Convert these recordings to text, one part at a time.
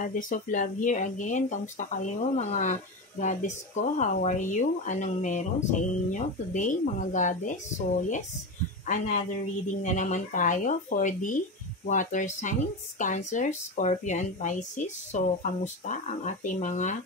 Goddess of Love here again. Kamusta kayo mga goddess ko? How are you? Anong meron sa inyo today mga goddess? So yes, another reading na naman tayo for the water signs, Cancer, Scorpio, and Pisces. So kamusta ang ating mga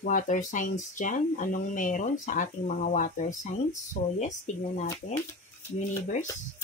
water signs dyan? Anong meron sa ating mga water signs? So yes, tignan natin. Universe,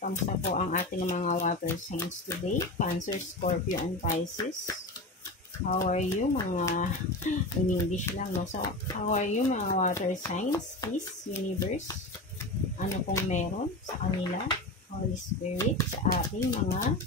kamusta po ang ating mga water signs today? Cancer, Scorpio, and Pisces. How are you mga, in English lang, no? So, how are you mga water signs? Please, Universe, ano pong meron sa kanila? Holy Spirit, sa ating mga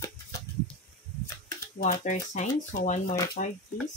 water signs. So, one more card, please.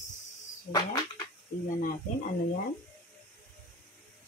So, yan. Tignan natin. Ano yan?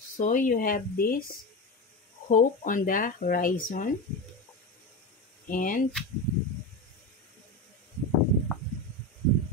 So, you have this hope on the horizon. And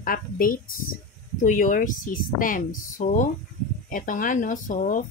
updates to your system. So, eto nga, no? So,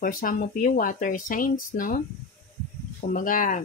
for some of you, water signs, no? Kumbaga,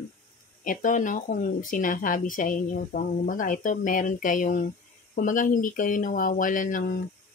eto, no? Kung sinasabi sa inyo, kumbaga, ito, meron kayong, kumbaga, hindi kayo nawawalan ng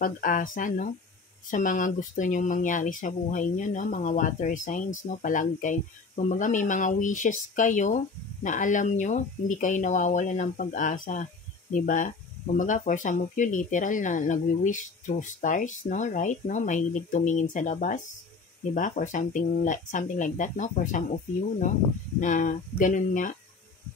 pag-asa, no? Sa mga gusto nyong mangyari sa buhay nyo, no? Mga water signs, no? Palagi kayo, kumbaga, may mga wishes kayo na alam nyo, hindi kayo nawawalan ng pag-asa. 'Di ba? Kumbaga, for some of you, literal na nagwi-wish through stars, no? Right? No? Mahilig tumingin sa labas. 'Di ba? For something like that, no? For some of you, no? Na ganun nga,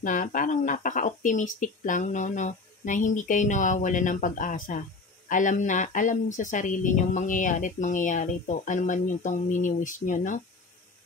na parang napaka-optimistic lang, no? Na hindi kayo nawawalan ng pag-asa. Alam sa sarili nyo mangyayari to. Ano man yung tong mini-wish nyo, no?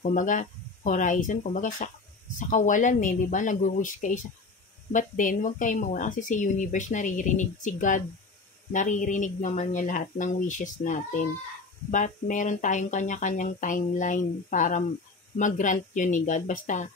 Kumbaga, horizon, kumbaga sa kawalan, 'di ba? Nagwi-wish kayo sa. But then, huwag kayong mawala kasi si Universe naririnig, si God, naririnig naman niya lahat ng wishes natin. But meron tayong kanya-kanyang timeline para mag-grant yun ni God. Basta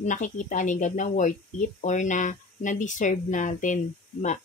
nakikita ni God na worth it or na deserve natin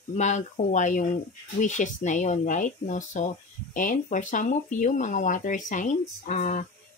magkuha yung wishes na yun, right? No? So, and for some of you, mga water signs,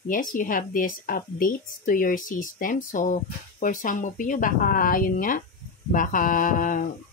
yes, you have these updates to your system. So, for some of you, baka, yun nga,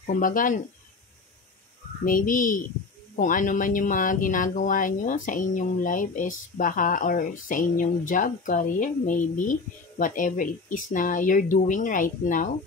kumbaga, maybe, kung ano man yung mga ginagawa nyo sa inyong life is baka, or sa inyong job, career, maybe, whatever it is na you're doing right now,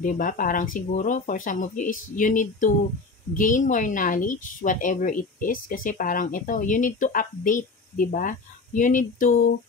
'di ba? Parang siguro, for some of you is, you need to gain more knowledge, whatever it is, kasi parang ito, you need to update, 'di ba? You need to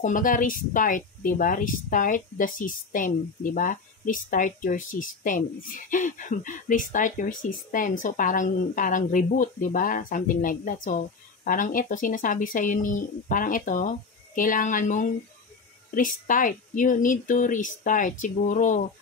kumbaga restart, 'di ba? Restart the system, 'di ba? Restart your system. Restart your system. So parang reboot, 'di ba? Something like that. So parang ito sinasabi sa iyo parang ito, kailangan mong restart. You need to restart. Siguro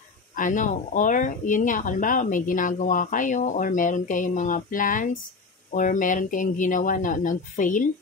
or yun nga, halimbawa may ginagawa kayo or meron kayong mga plans or meron kayong ginawa na nag-fail.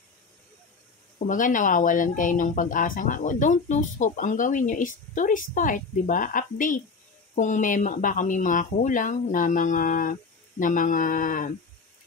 Kumaga, nawawalan kayo ng pag-asa nga. Don't lose hope. Ang gawin nyo is to restart, di ba? Update. Kung baka may mga kulang na mga,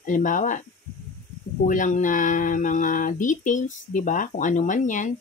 halimbawa, kulang na mga details, di ba? Kung ano man yan,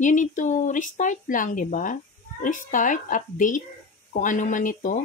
you need to restart lang, di ba? Restart, update, kung ano man ito,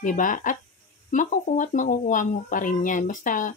di ba? At makukuha mo pa rin yan. Basta,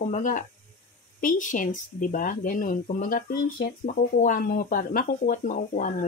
kumbaga, patience, 'di ba? Ganun. Kumbaga patience, makukuha mo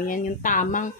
yan yung tamang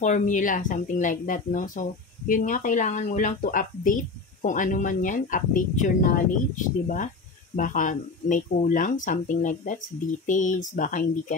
formula, something like that, no? So, yun nga, kailangan mo lang to update kung ano man yan, update your knowledge, 'di ba? Baka may kulang, something like that, details, baka hindi ka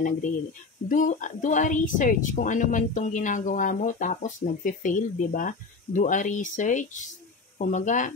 do a research kung ano man tong ginagawa mo tapos nagfe-fail, 'di ba? Do a research, kumaga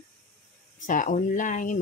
sa online,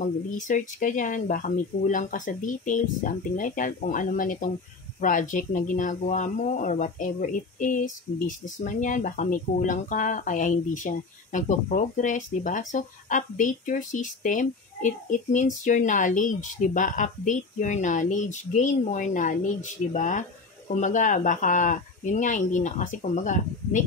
mag-research ka dyan, baka may kulang ka sa details, something like that, kung ano man itong project na ginagawa mo, or whatever it is, business man yan, baka may kulang ka, kaya hindi siya nagpo-progress, di ba? So, update your system, it means your knowledge, di ba? Update your knowledge, gain more knowledge, di ba? Kumbaga, baka, yun nga, hindi na, kasi kumbaga, may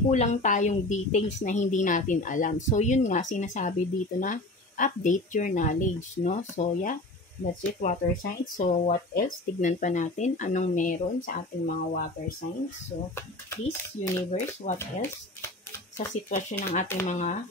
kulang tayong details na hindi natin alam. So, yun nga, sinasabi dito na, update your knowledge, no? So, yeah, that's it, water signs. So, what else? Tignan pa natin anong meron sa ating mga water signs. So, please, Universe, what else? Sa sitwasyon ng ating mga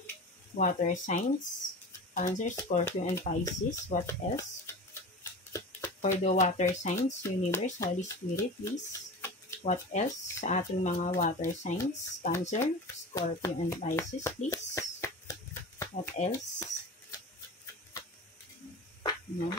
water signs, Cancer, Scorpio, and Pisces. What else? For the water signs, Universe, Holy Spirit, please. What else sa ating mga water signs? Cancer, Scorpio, and Pisces, please. What else? No?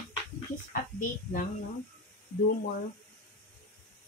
Just update lang, no? Do more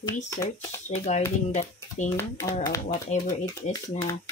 research regarding that thing or whatever it is na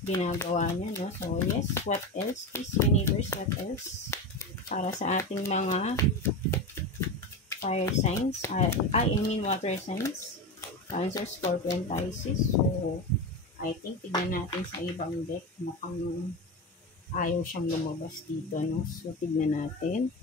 ginagawa niya, no? So, yes. What else, please, Universe? What else? Para sa ating mga fire signs. I mean water signs. Cancer, Scorpio, and Pisces. So, I think tignan natin sa ibang deck. Mukhang ayaw siyang lumabas dito, no? So, tignan natin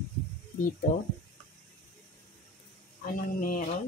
dito. Anong meron?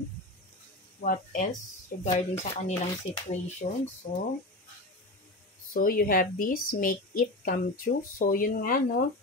What else regarding sa kanilang situation? So you have this, make it come true. So, yun nga, no?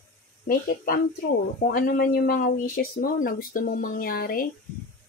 Make it come true. Kung ano man yung mga wishes mo na gusto mong mangyari,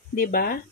'di ba?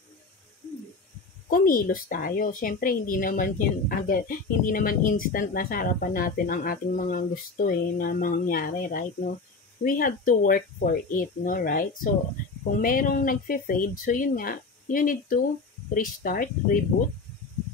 Kumilos tayo. Siyempre, hindi naman yun agad, hindi naman instant na sa harapan natin ang ating mga gusto na mangyari, right? No? We have to work for it, no, right? So, kung merong nagfe-fade, so yun nga, you need to restart, reboot,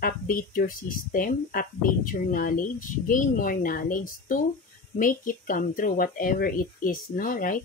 update your system, update your knowledge, gain more knowledge to make it come true, whatever it is, no, right?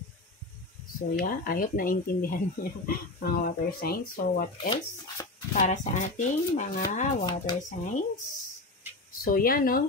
So, yeah, I hope naintindihan niyo mga water signs. So, what else? Para sa ating mga water signs. So, yan, no?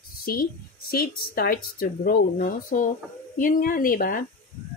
See? Seed starts to grow, no? So, yun nga, di ba?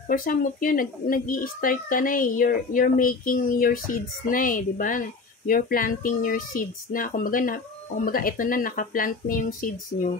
For some of you, nag-i-start ka na You're making your seeds na di ba? You're planting your seeds na. Kumbaga, ito na, naka-plant na yung seeds nyo.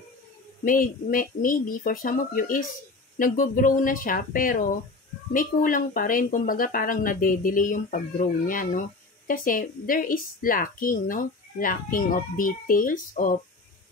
Maybe, for some of you, is nag-grow na siya, pero may kulang pa rin. Kumbaga, parang nade-delay yung pag-grow niya, no? Kasi, there is lacking, no? Lacking of details, of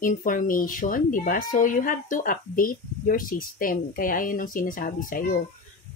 information, di ba? So, you have to update your system. Kaya, ayun ang sinasabi sa'yo.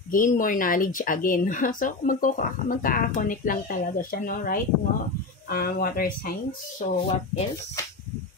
Gain more knowledge again. So, magka-connect lang talaga siya, no? Right? No? Water signs. So, what else?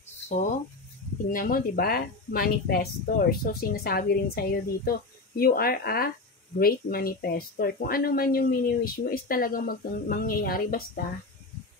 So, tingnan mo, di ba? Manifestor. So, sinasabi rin sa'yo dito, you are a great manifestor. Kung ano man yung mini-wish mo is talagang mangyayari, basta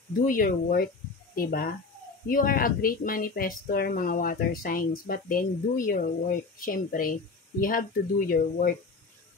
do your work, diba? You are a great manifestor, mga water signs, but then do your work. Syempre, you have to do your work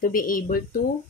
to be able to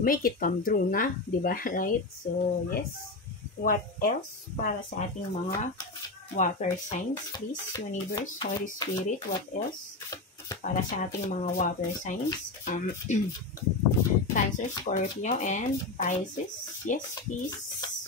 make it come true na, diba? Right? So, yes. What else para sa ating mga water signs, please? Universe, Holy Spirit, what else? Para sa ating mga water signs, Cancer, Scorpio, and Pisces. Yes, please.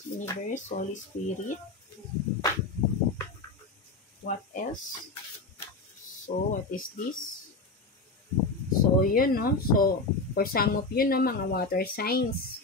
Universe, Holy Spirit. What else? So, what is this? So, yun, no? So, for some of you, no, mga water signs,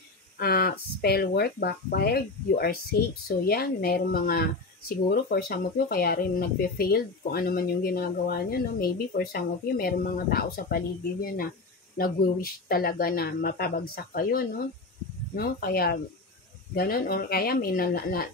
spell work, backfired, you are safe. So, yan, mayroong mga siguro for some of you, kaya rin nagpe-failed kung ano man yung ginagawa nyo, no? Maybe for some of you, meron mga tao sa paligid nyo na nag-wish talaga na mapabagsak kayo, no? Kaya, ganun, or kaya may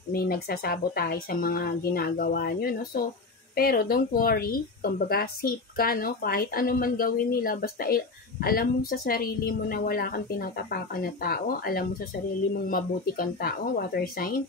nagsasabotahe sa mga ginagawa nyo, no? So, pero don't worry, kumbaga safe ka, no? Kahit ano man gawin nila, basta alam mo sa sarili mo na wala kang tinatapakan na tao, alam mo sa sarili mong mabuti kang tao, water sign,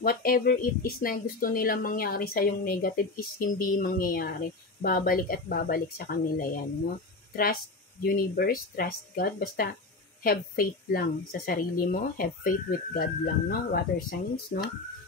whatever it is na gusto nila mangyari sa yung negative is hindi mangyayari. Babalik at babalik sa kanila yan, no? Trust universe, trust God, basta have faith lang sa sarili mo, have faith with God lang, no? Water signs, no?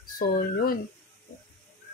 So, yun.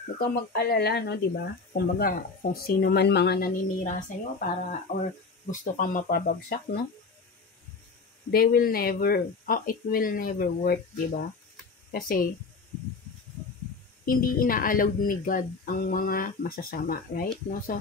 Huwag kang mag-alala, no? Diba? Kumbaga, kung sino man mga naninira sa'yo para, or gusto kang mapabagsak, no? It will never work, diba? Kasi, hindi ina-allowed ni God ang mga masasama, right? No? So,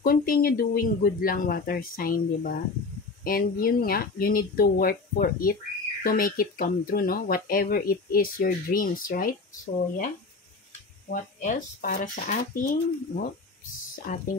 continue doing good lang, water sign, di ba? And yun nga, you need to work for it to make it come true, no? Whatever it is, your dreams, right? So, yeah. What else para sa ating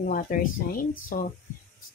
water sign? So,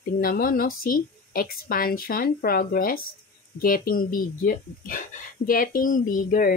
tingnan mo, no? See? Expansion, progress, getting bigger,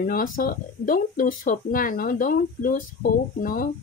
no? So, don't lose hope nga, no? Don't lose hope, no?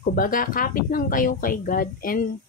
Kumbaga, kapit lang kayo kay God, and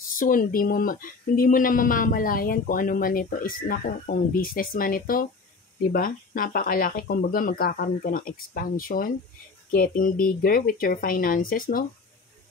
soon, hindi mo na mamamalayan kung ano man ito is, naku, kung business man ito, 'di ba? Napakalaki, kumbaga magkakaroon ka ng expansion, getting bigger with your finances, no?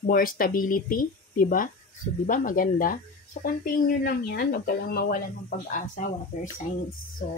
More stability, 'di ba? So, 'di ba maganda? So, continue lang 'yan, wag ka lang mawalan ng pag-asa, water signs. So,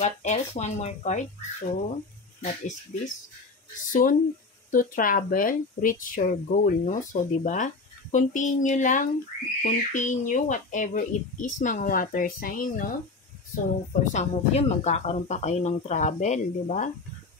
what else? One more card. So, what is this? Soon to travel, reach your goal, no? So, 'di ba? Continue lang, continue whatever it is, mga water sign, no? So, for some of you, magkakaroon pa kayo ng travel, 'di ba?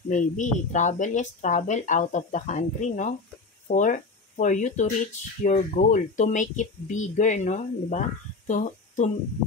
Maybe travel, yes, travel out of the country, no? For you to reach your goal, to make it bigger, no? 'Di ba?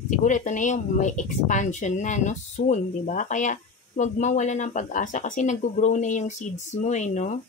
Siguro ito na yung may expansion na, no? Soon, 'di ba? Kaya wag mawala ng pag-asa kasi nag-grow na yung seeds mo, no?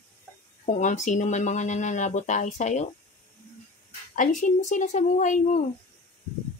Kung sino man mga nananabotay sa'yo, alisin mo sila sa buhay mo.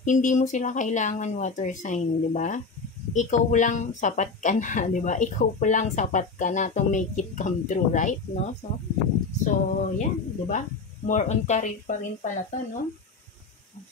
Hindi mo sila kailangan, water sign, 'di ba? Ikaw lang sapat ka na, 'di ba? Ikaw lang sapat ka na to make it come true, right? No? So yan, 'di ba? More on career pa rin pala to, no?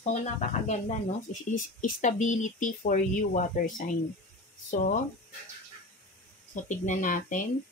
So, napakaganda, no? Stability for you, water sign. So, tignan natin.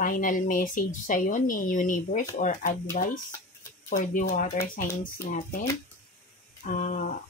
Final message sa'yo ni universe or advice for the water signs natin.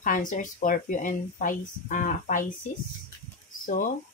Cancer, Scorpio, and Pisces. So,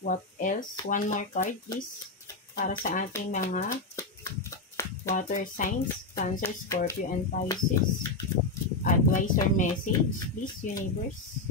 what else? One more card, please. Para sa ating mga water signs, Cancer, Scorpio, and Pisces. Advice or message, please, universe.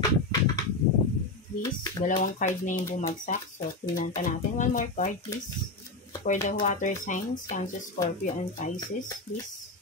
Please, dalawang card na yung bumagsak. So, tingnan pa natin. One more card, please. For the water signs, Cancer, Scorpio, and Pisces, please.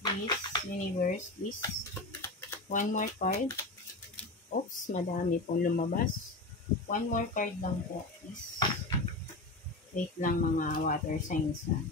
Please, universe, please. One more card. Oops, madami pong lumabas. One more card lang po, please. Wait lang, mga water signs na.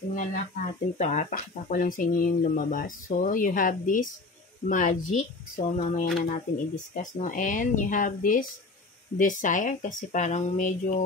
Tingnan lang natin ito, pakita ko lang sa inyo yung lumabas. So, you have this magic. So, mamaya na natin i-discuss, no? And you have this desire, kasi parang medyo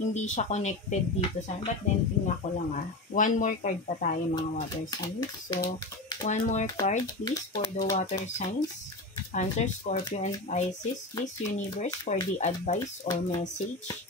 hindi siya connected dito sa, but then tingnan ko lang, one more card pa tayo, mga water signs. So, one more card, please, for the water signs. Cancer, Scorpio, and Pisces. Please, universe, for the advice or message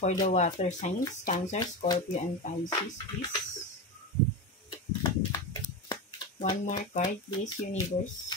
for the water signs, Cancer, Scorpio, and Pisces, please. One more card, please, universe.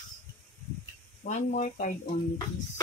One more card only, please.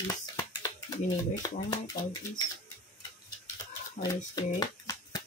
Please, universe, one more card, please. Holy Spirit,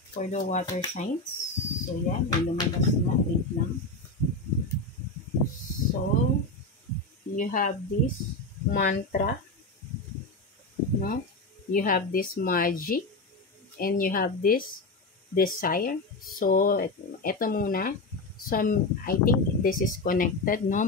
for the water signs. So, yeah, may lumabas na. Wait lang. So, you have this mantra, no? You have this magic, and you have this desire. So, ito muna. So, I think this is connected, no?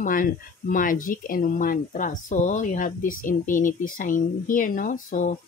Magic and mantra. So, you have this infinity sign here, no? So,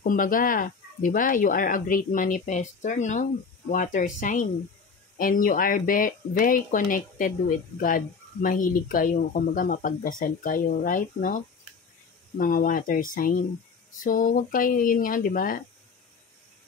kumbaga, di ba, you are a great manifestor, no? Water sign. And you are very connected with God. Mahilig kayo, kumbaga, mapagdasal kayo, right, no? Mga water sign. So, wag kayo, yun nga, di ba?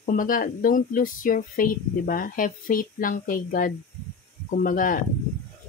Kumbaga, don't lose your faith, di ba? Have faith lang kay God. Kumbaga,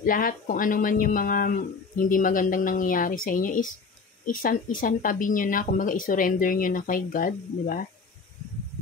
lahat kung ano man yung mga hindi magandang nangyayari sa inyo is isang tabi nyo na, kumbaga, isurrender nyo na kay God, di ba?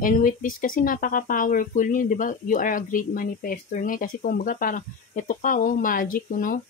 And with this, kasi napaka-powerful nyo, di ba? You are a great manifestor nga. Kasi kumbaga, parang, ito ka, magic, no?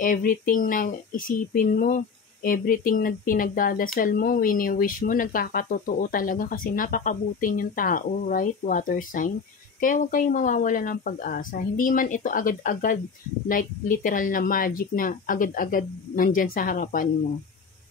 Everything na isipin mo, everything na pinagdadasal mo, wini-wish mo, nagkakatotoo talaga kasi napakabuti yung tao, right? Water sign. Kaya huwag kayong mawawala ng pag-asa. Hindi man ito agad-agad, like literal na magic na agad-agad nandyan sa harapan mo.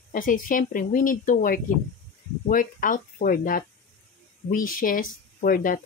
Kasi syempre, we need to work out for that wishes, for that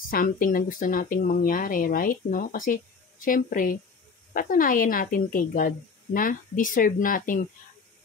something na gusto nating mangyari, right? No? Kasi syempre, patunayan natin kay God na deserve nating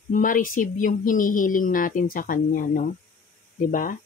ma-receive yung hinihiling natin sa Kanya, no? 'Di ba?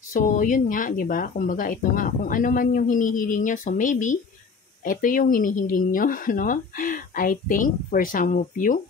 So, yun nga, 'di ba? Kumbaga, ito nga, kung ano man yung hinihiling nyo, so maybe, ito yung hinihiling nyo, no? I think, for some of you.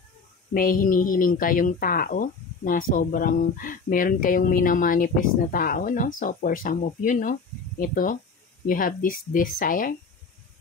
may hinihiling kayong tao na sobrang meron kayong minamanifest na tao, no? So for some of you, no, ito, you have this desire,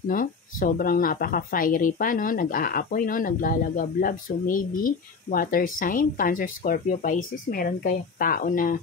no? Sobrang napaka-fiery pa, no? Nag-aapoy, no? Naglalagablab. So maybe water sign, Cancer, Scorpio, Pisces, meron kayong tao na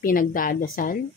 pinagdadasal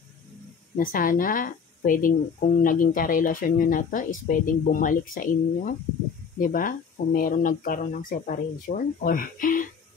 na sana pwedeng kung naging karelasyon nyo na to is pwedeng bumalik sa inyo, 'di ba? Kung meron nagkaroon ng separation or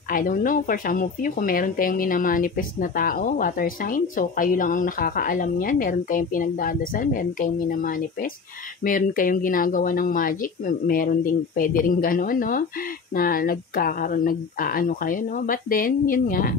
I don't know, for some of you, kung meron kayong minamanifest na tao, water sign, so kayo lang ang nakakaalam niyan, meron kayong pinagdadasal, meron kayong minamanifest, meron kayong ginagawa ng magic, meron ding pwede ring gano'n, no? Na nagkakaroon, nag-aano kayo, no? But then, yun nga,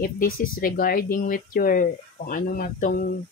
if this is regarding with your, kung ano man tong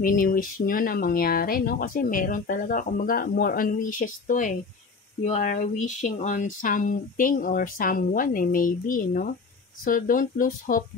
mini-wish nyo na mangyari, no? Kasi meron talaga, kumbaga, more on wishes to eh. You are wishing on something or someone maybe, no? So don't lose hope.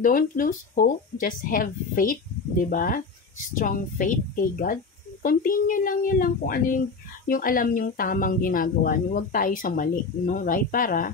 Don't lose hope. Just have faith, 'di ba? Strong faith kay God. Continue lang yun lang kung ano yung alam yung tamang ginagawa niyo. Huwag tayo sa mali, no? Right? Para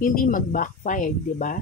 hindi mag-backfire, 'di ba?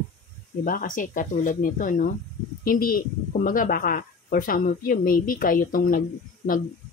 'Di ba? Kasi katulad nito, no? Hindi, kumbaga baka for some of you, maybe kayo tong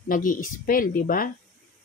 nag-i-spell, 'di ba?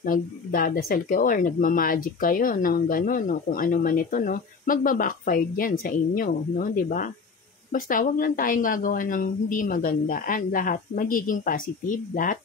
Nagdadasal kayo or nagmamagic kayo ng gano'n, no? Kung ano man ito, no? Magbabackfire yan sa inyo, no? 'Di ba? Basta wag lang tayong gagawa ng hindi maganda. And lahat magiging positive, lahat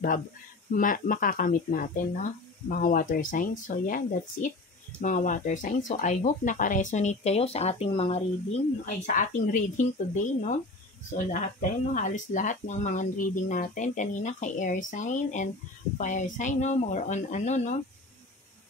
makakamit natin, no? Mga water signs. So yeah, that's it. Mga water signs. So I hope naka-resonate kayo sa ating mga reading, sa ating reading today, no? So, lahat kayo, no? Halos lahat ng mga reading natin kanina kay air sign and fire sign, no? More on, ano, no?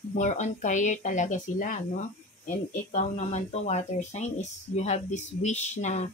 More on career talaga sila, no? And ikaw naman to, water sign, is you have this wish na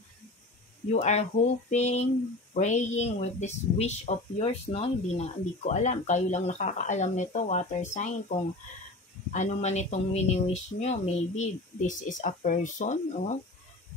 you are hoping, praying with this wish of yours, no? Hindi ko alam. Kayo lang nakakaalam nito, water sign, kung ano man itong wini-wish nyo. Maybe this is a person, no?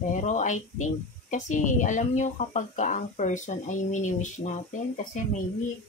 Pero I think kasi alam nyo kapag ka ang person ay wini-wish natin, kasi maybe,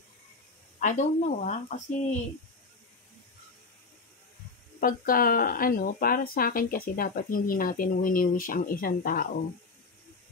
I don't know kasi pagka para sa akin kasi dapat hindi natin wini-wish ang isang tao.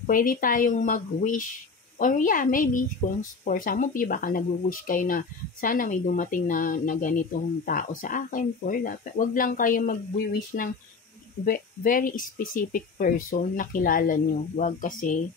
Pwede tayong mag-wish, or yeah, maybe kung for some of you, baka nag-wish kayo na sana may dumating na ganitong tao sa akin, for that. Wag lang kayo mag-wish ng very specific person na kilala nyo. Wag, kasi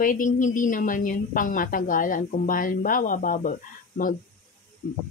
pwedeng hindi naman yun pang matagalan. Kung halimbawa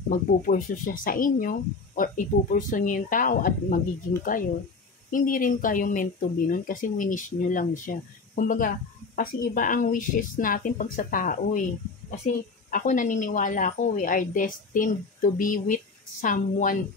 magpupurso siya sa inyo or ipupurso nyo yung tao at magiging kayo, hindi rin kayo meant to be nun kasi winish nyo lang siya. Kumbaga, kasi iba ang wishes natin pag sa tao eh. Kasi ako naniniwala ako, we are destined to be with someone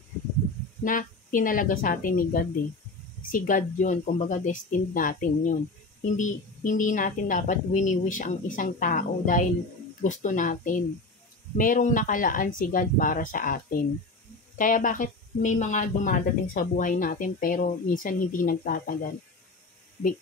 na tinalaga sa atin ni God eh. Si God yun, kumbaga destined natin yun. Hindi natin dapat wini-wish ang isang tao dahil gusto natin. Merong nakalaan si God para sa atin. Kaya bakit may mga dumadating sa buhay natin pero minsan hindi nagtatagal.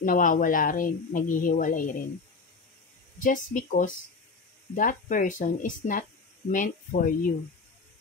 Nawawala rin, naghihiwalay rin. Just because that person is not meant for you.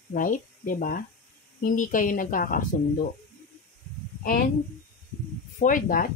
Right? 'Di ba? Hindi kayo nagkakasundo. And for that,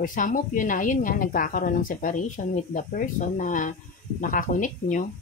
for some of you na yun nga, nagkakaroon ng separation with the person na nakakonect nyo,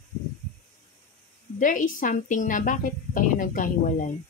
there is something na bakit kayo nagkahiwalay.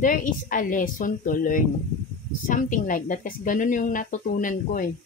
There is a lesson to learn. Something like that. Kasi ganun yung natutunan ko eh.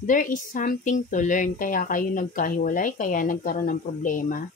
There is something to learn. Kaya kayo nagkahiwalay, kaya nagkaroon ng problema.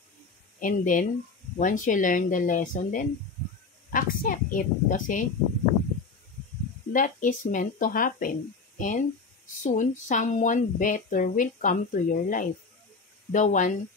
And then, once you learn the lesson, then accept it kasi that is meant to happen, and soon someone better will come to your life, the one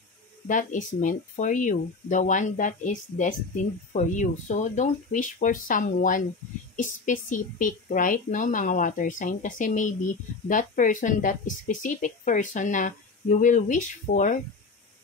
that is meant for you, the one that is destined for you. So don't wish for someone specific, right? No, mga water sign, kasi maybe that person, that specific person na you will wish for,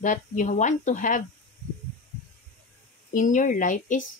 that you want to have in your life is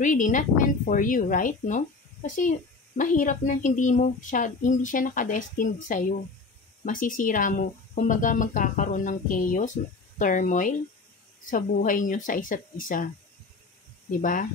really not meant for you, right? No? Kasi mahirap na hindi siya nakadestined sa'yo. Masisira mo. Kumbaga magkakaroon ng chaos, turmoil sa buhay nyo sa isa't isa. 'Di ba?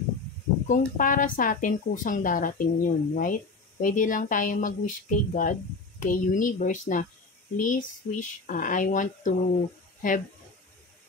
kung para sa atin kusang darating yun, right? Pwede lang tayo mag-wish kay God, kay universe na please wish, I want to have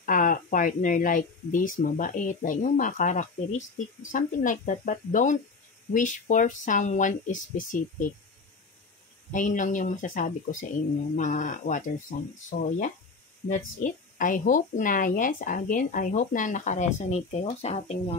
a partner like this, mabait, like yung mga characteristic, something like that. But don't wish for someone specific. Ayun lang yung masasabi ko sa inyo, mga water signs. So, yeah, that's it. I hope na, yes, again, I hope na naka-resonate kayo sa ating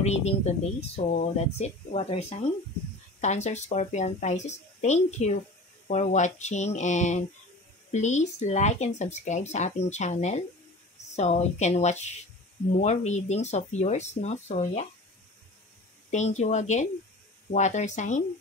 reading today. So, that's it, water sign. Cancer, Scorpio, and Pisces. Thank you for watching, and please like and subscribe sa ating channel so you can watch more readings of yours, no? So, yeah. Thank you again, water sign.